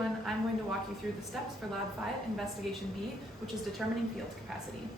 everyone, I'm going to walk you through the steps for Lab 5, Investigation B, which is determining field capacity.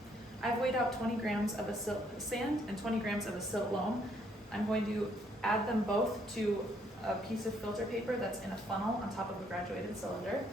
I've weighed out 20 grams of a silt sand and 20 grams of a silt loam. I'm going to add them both to a piece of filter paper that's in a funnel on top of a graduated cylinder,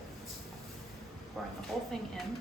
pouring the whole thing in.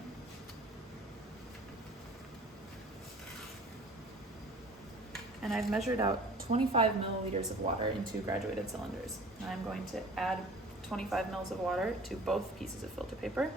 And I've measured out 25 milliliters of water in 2 graduated cylinders. And I'm going to add 25 mils of water to both pieces of filter paper.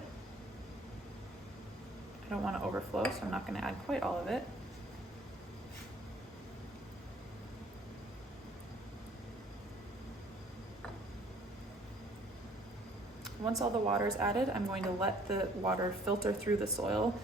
I don't want to overflow, so I'm not going to add quite all of it. Once all the water is added, I'm going to let the water filter through the soil,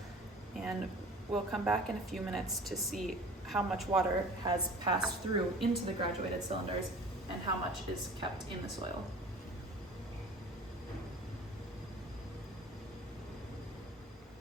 and we'll come back in a few minutes to see how much water has passed through into the graduated cylinders and how much is kept in the soil.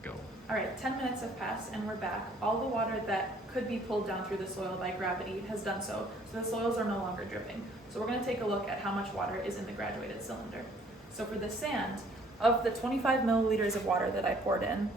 Go. All right, 10 minutes have passed and we're back. All the water that could be pulled down through the soil by gravity has done so the soils are no longer dripping. So we're going to take a look at how much water is in the graduated cylinder. So for the sand, of the 25 milliliters of water that I poured in,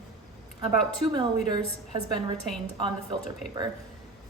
about 2 milliliters has been retained on the filter paper.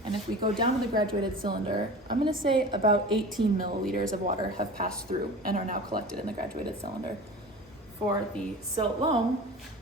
And if we go down to the graduated cylinder, I'm going to say about 18 milliliters of water have passed through and are now collected in the graduated cylinder. For the silt loam,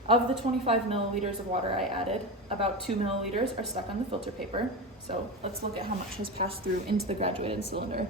of the 25 milliliters of water I added, about 2 milliliters are stuck on the filter paper. So let's look at how much has passed through into the graduated cylinder.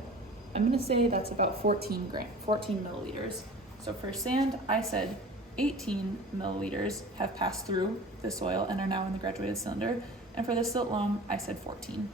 I'm going to say that's about 14 milliliters. So for sand, I said 18 milliliters have passed through the soil and are now in the graduated cylinder. And for the silt loam, I said 14.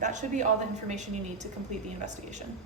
That should be all the information you need to complete the investigation.